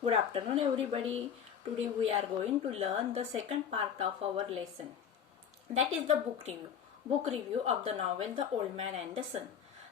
Good afternoon, everybody. Today we are going to learn the second part of our lesson. That is the book review. Book review of the novel The Old Man and the Sun.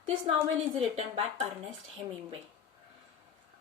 This novel is written by Ernest Hemingway.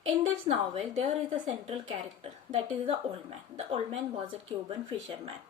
In this novel, there is a central character, that is the old man. The old man was a Cuban fisherman.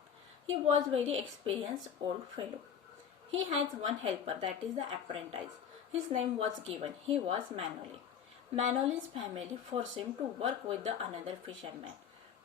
He was very experienced old fellow. He has one helper, that is the apprentice. His name was given. He was Manoli. Manoli's family forced him to work with the another fisherman,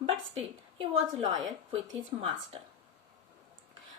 but still he was loyal with his master.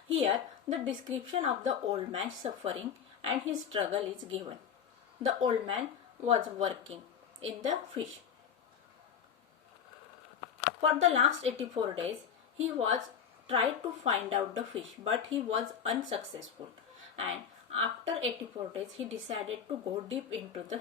Here, the description of the old man's suffering and his struggle is given. The old man was working in the fish. For the last 84 days, he was tried to find out the fish, but he was unsuccessful. And after 84 days, he decided to go deep into the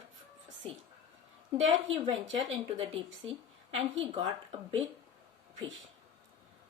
sea. There he ventured into the deep sea and he got a big fish.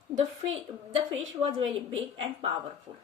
The fish was very big and powerful.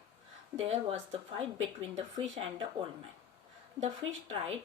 There was the fight between the fish and the old man. The fish tried,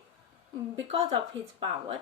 because of his power,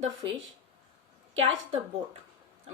the fish catch the boat.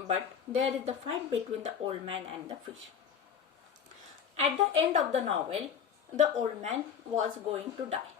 But there is the fight between the old man and the fish. At the end of the novel, the old man was going to die.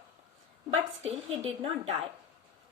But still he did not die.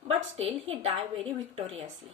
But still he died very victoriously.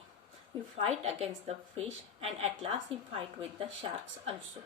He fight against the fish and at last he fight with the sharks also.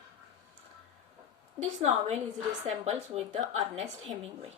This novel is resembles with the Ernest Hemingway.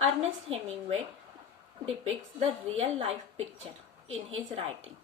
Ernest Hemingway depicts the real life picture in his writing.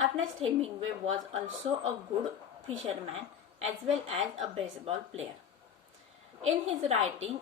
Ernest Hemingway was also a good fisherman as well as a baseball player. In his writing,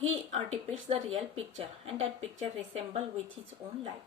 he depicts the real picture and that picture resembles with his own life.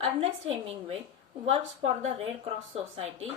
Ernest Hemingway works for the Red Cross Society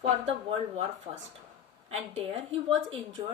for the World War I, and there he was injured.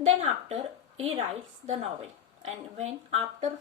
Then after he writes the novel, and when after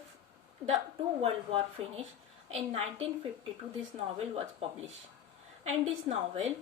the two World War finished in 1952, this novel was published. And this novel,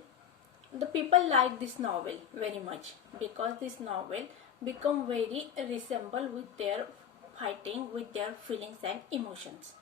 the people like this novel very much because this novel become very resemble with their fighting, with their feelings and emotions.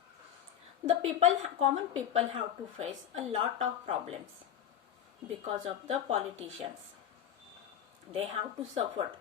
The common people have to face a lot of problems because of the politicians. They have to suffer.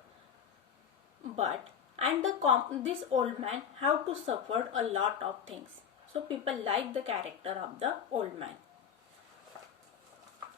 This old man have to suffer a lot of things. So people like the character of the old man.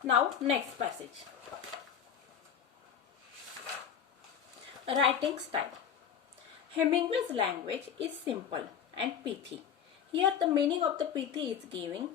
Now, next passage. Writing style. Hemingway's language is simple and pithy. Here the meaning of the pithy is giving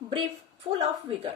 brief, full of vigor.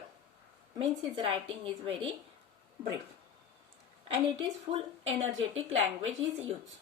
Means his writing is very brief. And it is full energetic language is used.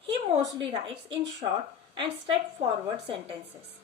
He mostly writes in short and straightforward sentences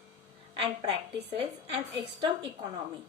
and practices an extreme economy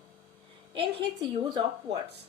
in his use of words.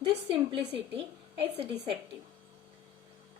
This simplicity is deceptive,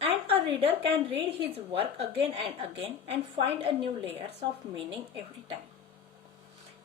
and a reader can read his work again and again and find a new layers of meaning every time.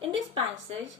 In this passage,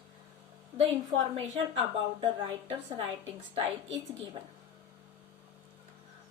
the information about the writer's writing style is given.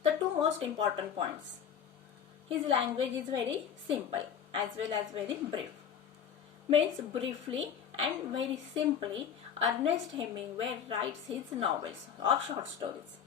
The two most important points. His language is very simple as well as very brief. Means briefly and very simply, Ernest Hemingway writes his novels or short stories.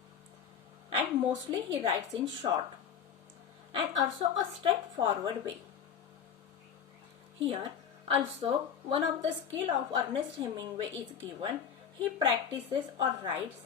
And mostly he writes in short and also a straightforward way. Here also one of the skill of Ernest Hemingway is given. He practices or writes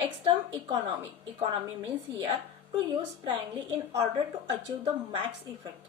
extreme economy. Economy means here to use sparingly in order to achieve the max effect.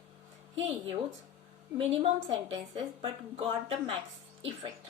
He used minimum sentences but got the max effect.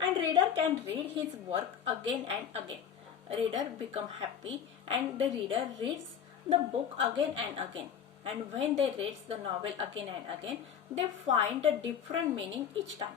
And reader can read his work again and again. Reader become happy and the reader reads the book again and again. And when they read the novel again and again, they find a different meaning each time.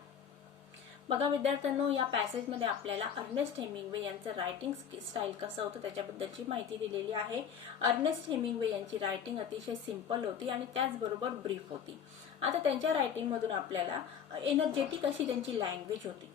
बघा विद्यार्थ्यांनो, या पॅसेजमध्ये आपल्याला Ernest Hemingway यांचं writing style कसं होतं त्याच्याबद्दलची माहिती दिलेली आहे. अर्नेस्ट हेमिंग्वे यांची रायटिंग अतिशय सिंपल होती आणि त्याचबरोबर ब्रीफ होती. आता त्यांच्या रायटिंगमधून आपल्याला एनर्जेटिक अशी त्यांची लँग्वेज होती.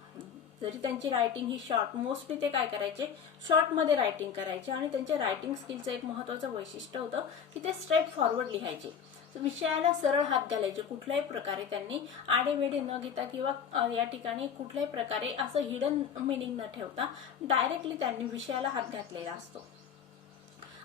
जरी त्यांची रायटिंग ही शॉर्ट, मोस्टली ते काय करायचे, शॉर्टमध्ये रायटिंग करायचे आणि त्यांच्या रायटिंग स्किलचं एक महत्त्वाचं वैशिष्ट्य होतं की ते स्ट्रेट फॉरवर्ड लिहायचे. विषयाला सरळ हात घालायचे, कुठल्याही प्रकारे त्यांनी आडेवेडे न घेता किंवा या ठिकाणी कुठल्याही प्रकारे असं हिडन मिनिंग न ठेवता डायरेक्टली त्यांनी विषयाला हात घातलेला असतो.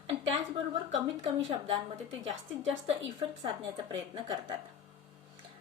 आणि त्याचबरोबर कमीत कमी शब्दांमध्ये ते जास्तीत जास्त इफेक्ट साधण्याचा प्रयत्न करतात.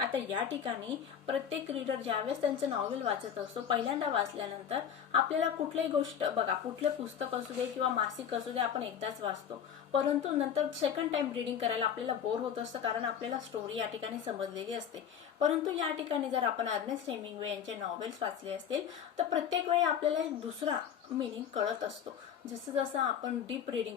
आता या ठिकाणी प्रत्येक रीडर ज्यावेळेस त्यांचं नॉव्हेल वाचत असतो, पहिल्यांदा वाचल्यानंतर आपल्याला कुठलीही गोष्ट बघा, कुठले पुस्तक असू दे किंवा मासिक असू दे, आपण एकदाच वाचतो, परंतु नंतर सेकंड टाइम रीडिंग करायला आपल्याला बोर होत असतं, कारण आपल्याला स्टोरी या ठिकाणी समजलेली असते. परंतु या ठिकाणी जर आपण अर्नेस्ट हेमिंग्वे यांचे नॉव्हेल्स वाचले असतील तर प्रत्येक वेळी आपल्याला एक दुसरा मिनिंग कळत असतो. जसं जसं आपण डीप रीडिंग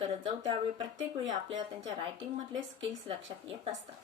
करत जाऊ त्यावेळी प्रत्येक वेळी आपल्याला त्यांच्या रायटिंग मधले स्किल्स लक्षात येत असतात.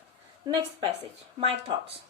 नेक्स्ट पॅसेज, माय थॉट्स.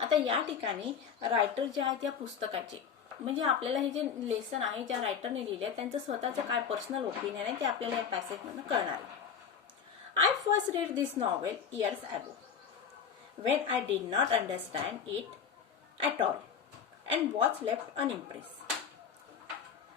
आता या ठिकाणी रायटर जे आहेत या पुस्तकाचे, म्हणजे आपल्याला हे जे लेसन आहे ज्या रायटरने लिहिले त्यांचं स्वतःचं काय पर्सनल ओपिनियन आहे ते आपल्याला या पॅसेजमधून कळणार आहे. I first read this novel years ago when I did not understand it at all and was left unimpressed.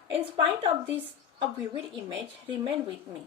In spite of this, a vivid image remained with me.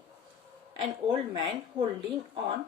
An old man holding on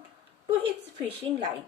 to his fishing line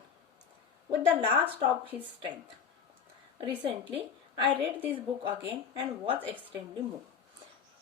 with the last of his strength. Recently, I read this book again and was extremely moved.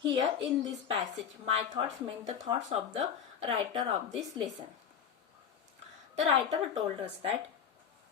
Here in this passage, my thoughts mean the thoughts of the writer of this lesson. The writer told us that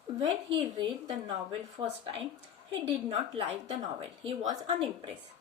when he read the novel first time, he did not like the novel. He was unimpressed.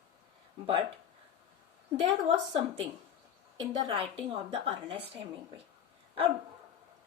But there was something in the writing of the Ernest Hemingway.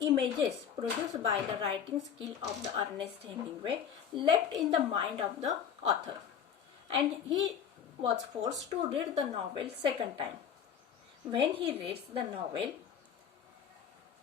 Images produced by the writing skill of the Ernest Hemingway left in the mind of the author, and he was forced to read the novel second time. When he reads the novel,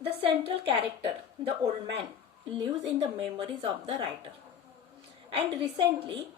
the central character, the old man, lives in the memories of the writer. And recently,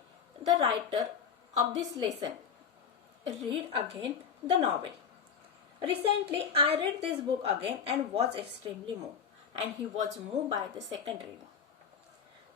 the writer of this lesson read again the novel. Recently, I read this book again and was extremely moved. And he was moved by the second reading.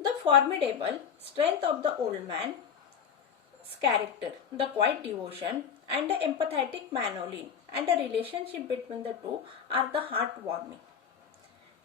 The formidable strength of the old man's character, the quiet devotion, and the empathetic Manolin, and the relationship between the two are the heartwarming.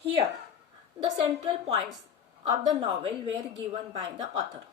Here, the central points of the novel were given by the author.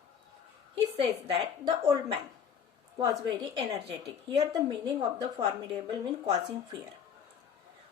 He says that the old man was very energetic. Here the meaning of the formidable means causing fear.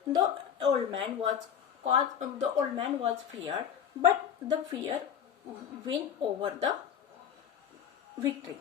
The old man was feared, but the fear win over the victory.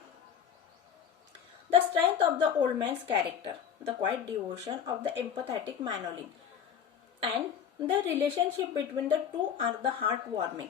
The strength of the old man's character, the quiet devotion of the empathetic Manolin, and the relationship between the two are the heartwarming.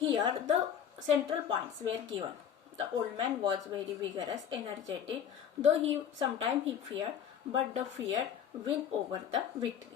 Here the central points were given. The old man was very vigorous, energetic, though sometimes he feared, but the fear win over the victory.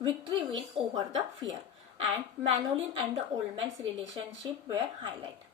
Victory win over the fear, and Manolin and the old man's relationship were highlighted.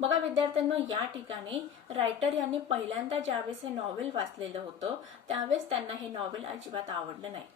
बघा विद्यार्थ्यांनो, या ठिकाणी writer यांनी पहिल्यांदा ज्यावेळेस हे novel वाचलेलं होतं त्यावेळेस त्यांना हे नॉव्हेल अजिबात आवडलं नाही,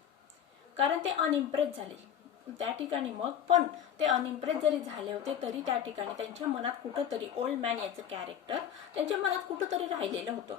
कारण ते अनइम्प्रेस झाले त्या ठिकाणी. मग पण ते अनइम्प्रेस जरी झाले होते तरी त्या ठिकाणी त्यांच्या मनात कुठंतरी ओल्ड मॅन याचं कॅरेक्टर त्यांच्या मनात कुठंतरी राहिलेलं होतं.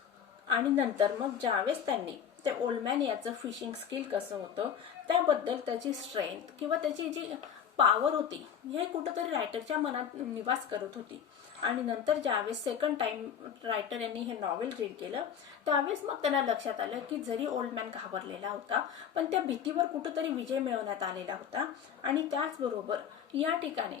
आणि नंतर मग ज्यावेळेस त्यांनी ते ओल्ड मॅन याचं फिशिंग स्किल कसं होतं त्याबद्दल त्याची स्ट्रेंथ किंवा त्याची जी पॉवर होती हे कुठंतरी रायटरच्या मनात निवास करत होती. आणि नंतर ज्यावेळेस सेकंड टाइम रायटर यांनी हे नॉव्हेल रीड केलं त्यावेळेस मग त्यांना लक्षात आलं की जरी ओल्ड मॅन घाबरलेला होता पण त्या भीतीवर कुठंतरी विजय मिळवण्यात आलेला होता. आणि त्याचबरोबर या ठिकाणी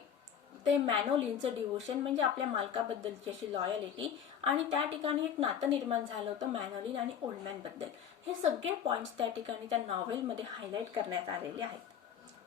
ते मॅनोलिनचं डिवोशन म्हणजे आपल्या मालकाबद्दलची अशी लॉयलिटी आणि त्या ठिकाणी एक नातं निर्माण झालं होतं मॅनोलिन आणि ओल्ड मॅन बद्दल. हे सगळे पॉइंट्स त्या ठिकाणी त्या नॉव्हेलमध्ये हायलाइट करण्यात आलेले आहेत.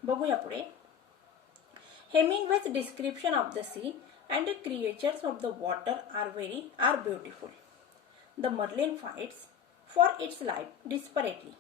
बघूया पुढे. Hemingway's description of the sea and the creatures of the water are beautiful. The merlin fights for its life desperately,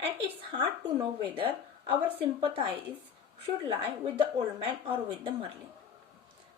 and it's hard to know whether our sympathies should lie with the old man or with the merlin.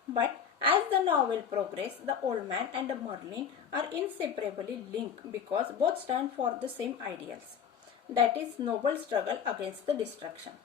But as the novel progresses, the old man and the merlin are inseparably linked because both stand for the same ideals, that is, noble struggle against the destruction.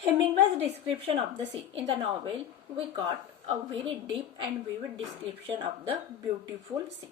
Hemingway's description of the sea. In the novel, we got a very deep and vivid description of the beautiful sea.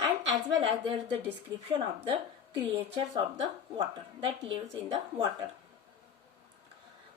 And as well as there is the description of the creatures of the water that lives in the water.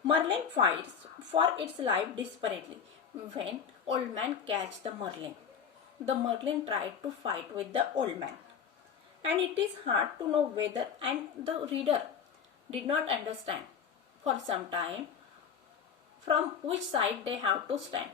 Merlin fights for its life desperately. When old man catch the merlin tried to fight with the old man, and it is hard to know whether, and the reader did not understand for some time, from which side they have to stand,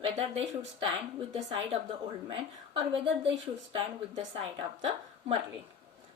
whether they should stand with the side of the old man or whether they should stand with the side of the merlin.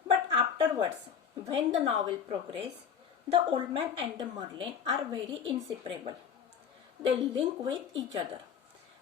But afterwards, when the novel progresses, the old man and the merlin are very inseparable. They link with each other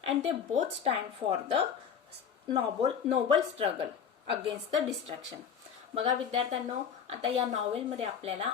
and they both stand for the noble struggle against the destruction. बघा विद्यार्थ्यांनो, आता या नॉवेलमध्ये आपल्याला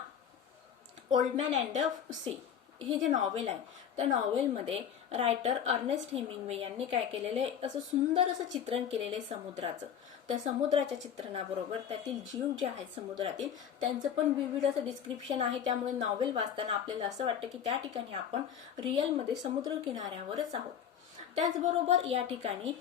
old man and the sea हे जे novel आहे त्या नॉवेलमध्ये रायटर अर्नेस्ट हेमिंग्वे यांनी काय केलेलं आहे, असं सुंदर असं चित्रण केलेलं आहे समुद्राचं. त्या समुद्राच्या चित्रणाबरोबर त्यातील जीव जे आहेत समुद्रातील त्यांचं पण विविध असं डिस्क्रिप्शन आहे. त्यामुळे नॉवेल वाचताना आपल्याला असं वाटतं की त्या ठिकाणी आपण रिअलमध्ये समुद्र किनाऱ्यावरच आहोत. त्याचबरोबर या ठिकाणी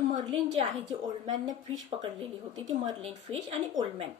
मर्लिन जे आहे, जी ओल्डमॅनने फिश पकडलेली होती, ती मर्लिन फिश आणि ओल्डमॅन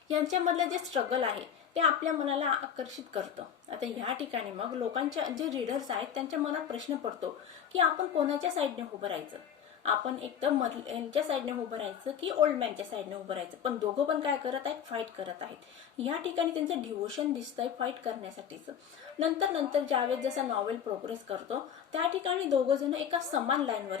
यांच्यामधलं जे स्ट्रगल आहे ते आपल्या मनाला आकर्षित करतं. आता या ठिकाणी मग लोकांच्या जे रीडर्स आहेत त्यांच्या मनात प्रश्न पडतो की आपण कोणाच्या साईडने उभं राहायचं, आपण एकतर मर्लिनच्या साईडने उभं राहायचं की ओल्डमॅनच्या साईडने उभं राहायचं. पण दोघं पण काय करत आहेत, फाईट करत आहेत. या ठिकाणी त्यांचं डिव्होशन दिसतंय फाईट करण्यासाठीच. नंतर ज्यावेळेस जसा नॉवेल प्रोग्रेस करतो त्या ठिकाणी दोघं जण एका समान लाईनवर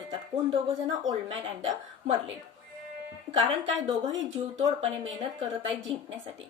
येतात. कोण दोघं जण, ओल्डमॅन अँड द मर्लिन. कारण काय, दोघंही जीवतोडपणे मेहनत करत आहेत जिंकण्यासाठी.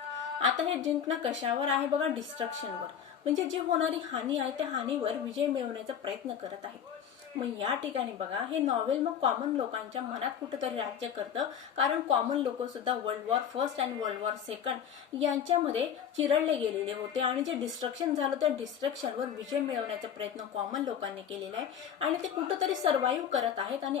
आता हे जिंकणं कशावर आहे बघा, डिस्ट्रक्शनवर. म्हणजे जी होणारी हानी आहे त्या हानीवर विजय मिळवण्याचा प्रयत्न करत आहेत. मग या ठिकाणी बघा हे नॉवेल मग कॉमन लोकांच्या मनात कुठेतरी राज्य करतं. कारण कॉमन लोक सुद्धा वर्ल्ड वॉर फर्स्ट आणि वर्ल्ड वॉर सेकंड यांच्यामध्ये चिरडले गेलेले होते आणि जे डिस्ट्रक्शन झालं त्या डिस्ट्रक्शनवर विजय मिळवण्याचा प्रयत्न कॉमन लोकांनी केलेला आहे आणि ते कुठेतरी सर्व्हाइव्ह करत आहेत आणि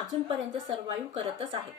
अजूनपर्यंत सर्व्हाइव्ह करतच आहेत.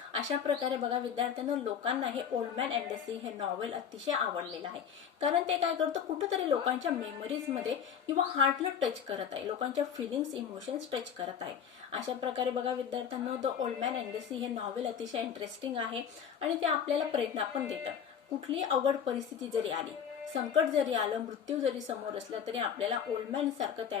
अशा प्रकारे बघा विद्यार्थ्यांना, लोकांना हे old man and the sea हे नॉवेल अतिशय आवडलेलं आहे. कारण ते काय करतं, कुठेतरी लोकांच्या मेमरीजमध्ये किंवा हार्टला टच करत आहे, लोकांच्या फिलिंग्स इमोशन्स टच करत आहे. अशा प्रकारे बघा विद्यार्थ्यांना, the old man and the sea हे नॉवेल अतिशय इंटरेस्टिंग आहे आणि ते आपल्याला प्रेरणा पण देतं. कुठली अवघड परिस्थिती जरी आली, संकट जरी आलं, मृत्यू जरी समोर असला तरी आपल्याला ओल्डमॅन सारखं त्या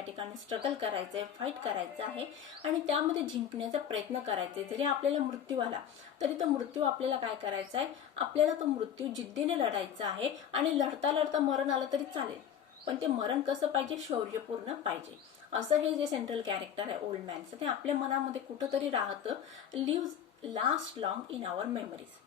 ठिकाणी स्ट्रगल करायचंय, फाईट करायचं आहे आणि त्यामध्ये जिंकण्याचा प्रयत्न करायचा. जरी आपल्याला मृत्यू आला तरी तो मृत्यू आपल्याला काय करायचा आहे, आपल्याला तो मृत्यू जिद्दीने लढायचा आहे आणि लढता लढता मरण आलं तरी चालेल, पण ते मरण कसं पाहिजे, शौर्यपूर्ण पाहिजे. असं हे जे सेंट्रल कॅरेक्टर आहे ओल्डमॅनचं, ते आपल्या मनामध्ये कुठंतरी राहतं, lives last long in our memories.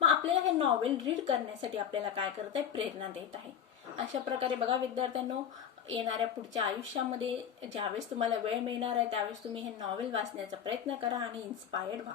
मग आपल्याला हे नॉवेल रीड करण्यासाठी आपल्याला काय करत आहे, प्रेरणा देत आहे. अशा प्रकारे बघा विद्यार्थ्यांनो, येणाऱ्या पुढच्या आयुष्यामध्ये ज्यावेळेस तुम्हाला वेळ मिळणार आहे त्यावेळेस तुम्ही हे नॉवेल वाचण्याचा प्रयत्न करा आणि इन्स्पायर्ड व्हा.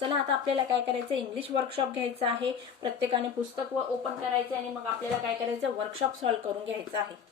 चला आता आपल्याला काय करायचं, इंग्लिश वर्कशॉप घ्यायचं आहे. प्रत्येकाने पुस्तक ओपन करायचं आणि मग आपल्याला काय करायचं, वर्कशॉप सॉल्व्ह करून घ्यायचं आहे.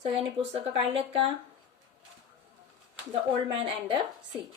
सगळ्यांनी पुस्तकं काढलेत का? The old man and the sea.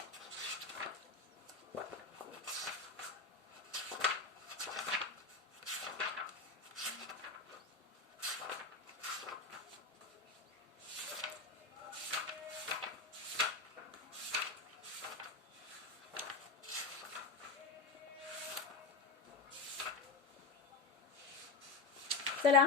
चला,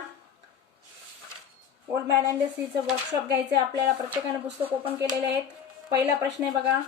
ओल्ड मॅन अँड द सीचं वर्कशॉप घ्यायचं आहे आपल्याला. प्रत्येकाने पुस्तक ओपन केलेले आहेत. पहिला प्रश्न आहे बघा,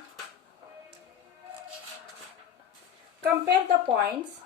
compare the points.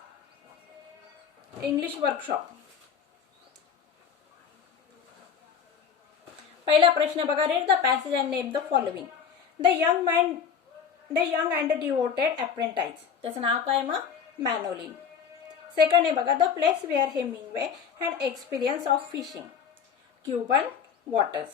English workshop. पहिला प्रश्न बघा, read the passage and name the following. The young and devoted apprentice. त्याचं नाव काय मग, मॅनोलिन. सेकंड आहे बघा, the place where Hemingway had experience of fishing. Cuban waters.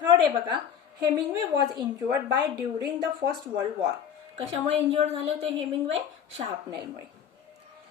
Third आहे बघा, Hemingway was injured by during the first world war. कशामुळे injured झाले होते हेमिंग्वे, शार्पनेलमुळे.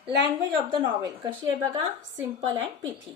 लँग्वेज ऑफ द नॉवेल कशी आहे बघा, सिम्पल अँड पिथी.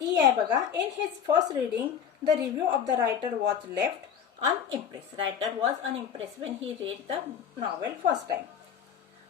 ई आहे बघा, in his first reading the review of the writer was left unimpressed. Writer was unimpressed when he read the novel first time.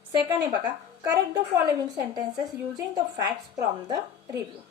Second आहे बघा, Correct the following sentences using the facts from the review.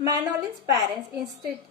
Manolin's parents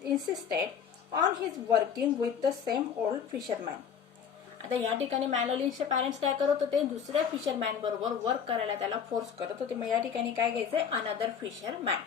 insisted on his working with the same old fisherman. आता या ठिकाणी मॅनोलिनचे parents काय करत होते, दुसऱ्या fisherman बरोबर वर्क करायला त्याला फोर्स करत होते. मग या ठिकाणी काय घ्यायचंय, अनदर फिशरमॅन.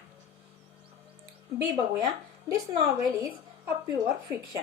बी बघूया. This novel is a pure fiction.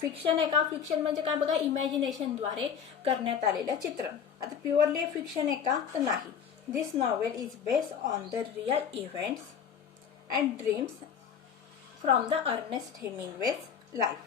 Fiction आहे का, फिक्शन म्हणजे काय बघा, इमॅजिनेशन द्वारे करण्यात आलेलं चित्रण. आता प्युअरली फिक्शन आहे का, तर नाही. This novel is based on the real events and dreams from the Ernest Hemingway's life.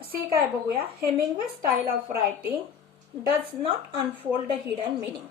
C काय बघूया. Hemingway style of writing does not unfold the hidden meaning.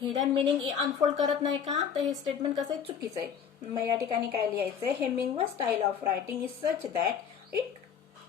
Hidden meaning unfold करत नाही का, तर हे स्टेटमेंट कसं आहे, चुकीचं आहे. मग या ठिकाणी काय लिहायचंय, Hemingway style of writing is such that it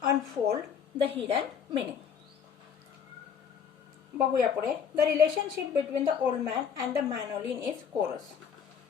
unfold the hidden meaning. बघूया पुढे. The relationship between the old man and the Manolin is chorus.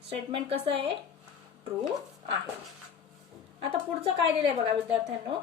Statement कसं आहे, ट्रू आहे. आता पुढचं काय दिलंय बघा विद्यार्थ्यांनो.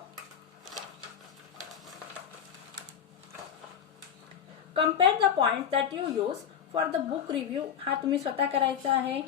Compare the point that you use for the book review. हा तुम्ही स्वतः करायचा आहे.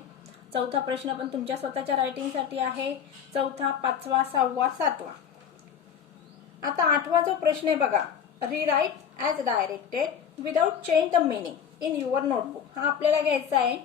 चौथा प्रश्न पण तुमच्या स्वतःच्या रायटिंगसाठी आहे. चौथा, पाचवा, सहावा, सातवा. आता आठवा जो प्रश्न आहे बघा, rewrite as directed without change the meaning in your notebook. हा आपल्याला घ्यायचा आहे.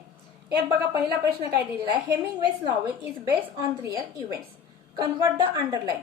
यात बघा पहिला प्रश्न काय दिलेला आहे, Hemingway's novel is based on real events. Convert the underline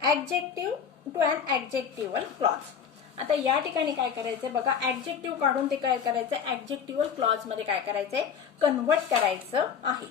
adjective to an adjectival clause. आता या ठिकाणी काय करायचंय बघा, ऍडजेक्टिव्ह काढून ते काय करायचंय, ऍडजेक्टिव्हल क्लॉज मध्ये काय करायचंय, कन्वर्ट करायचं आहे.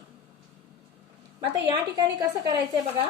आता या ठिकाणी कसं करायचंय बघा.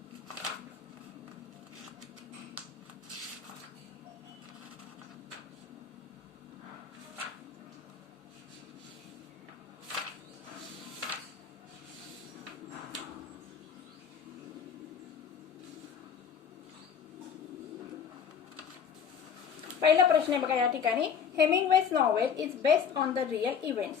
पहिला प्रश्न आहे बघा या ठिकाणी, Hemingway's novel is based on the real events.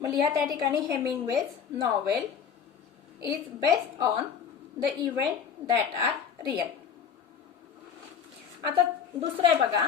मग लिहा त्या ठिकाणी, Hemingway's novel is based on the event that are real. आता दुसरं आहे बघा,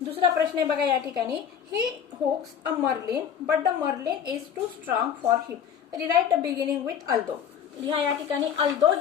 दुसरा प्रश्न आहे बघा या ठिकाणी, he hooks a marlin but the marlin is too strong for him. Rewrite the beginning with although. लिहा या ठिकाणी, although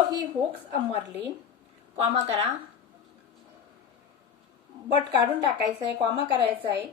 he hooks a marlin, comma करा, बट काढून टाकायचं आहे, कॉमा करायचं आहे.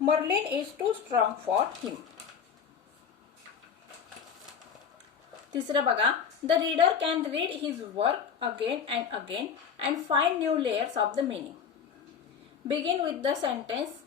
Marlin is too strong for him. तिसरं बघा, the reader can read his work again and again and find new layers of the meaning. Begin with the sentence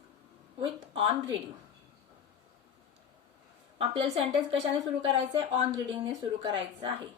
with on reading. आपल्याला sentence कशाने सुरू करायचंय, on रीडिंगने सुरू करायचं आहे.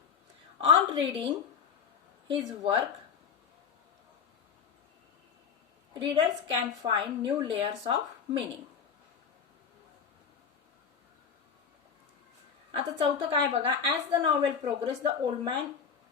On reading his work, readers can find new layers of meaning. आता चौथं काय बघा, as the novel progresses, the old man,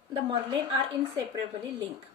the Merlin are inseparably linked.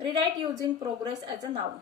Rewrite using progress as a noun.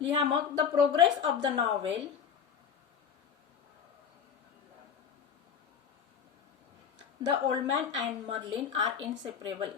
लिहा मग, the progress of the novel the old man and Merlin are inseparable.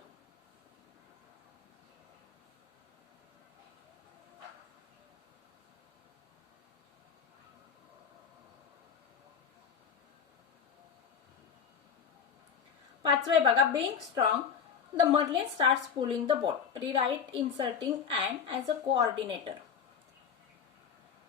पाचवे बघा, being strong, the Merlin starts pulling the boat. Rewrite inserting and as a coordinator.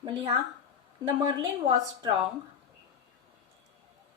लिहा, the Merlin was strong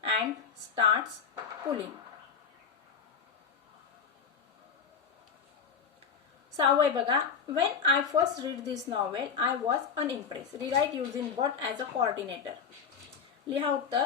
and starts pulling. सहावे बघा, when I first read this novel, I was unimpressed. Rewrite using but as a coordinator. लिहा उत्तर,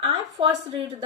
I first read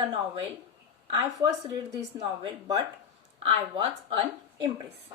this novel, but I was unimpressed.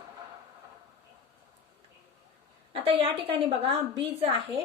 आता या ठिकाणी बघा, बी ज आहे,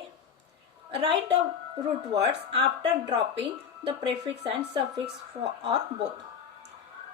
write the root words after dropping the prefix and suffix for or both.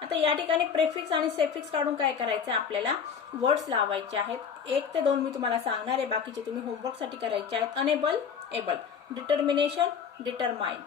आता या ठिकाणी प्रेफिक्स आणि सफिक्स काढून काय करायचं आहे, आपल्याला वर्ड्स लावायचे आहेत. 1 ते 2 मी तुम्हाला सांगणार आहे, बाकीचे तुम्ही होमवर्क साठी करायचे आहेत. Unable, able, determination, determine.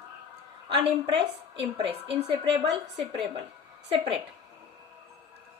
Unimpress, impress, inseparable, separate,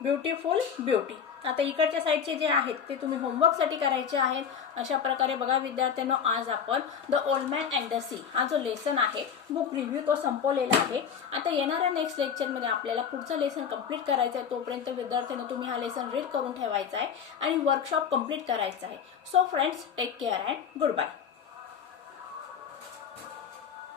beautiful, beauty. आता इकडच्या साईडचे जे आहेत ते तुम्ही होमवर्कसाठी करायचे आहेत. अशा प्रकारे बघा विद्यार्थ्यांनो, आज आपण the old man and the sea हा जो लेसन आहे बुक रिव्ह्यू तो संपवलेला आहे. आता येणाऱ्या नेक्स्ट लेक्चरमध्ये आपल्याला पुढचं लेसन कंप्लीट करायचं आहे. तोपर्यंत विद्यार्थ्यांनो तुम्ही हा लेसन रीड करून ठेवायचा आहे आणि वर्कशॉप कंप्लीट करायचा आहे. So friends, take care and good bye.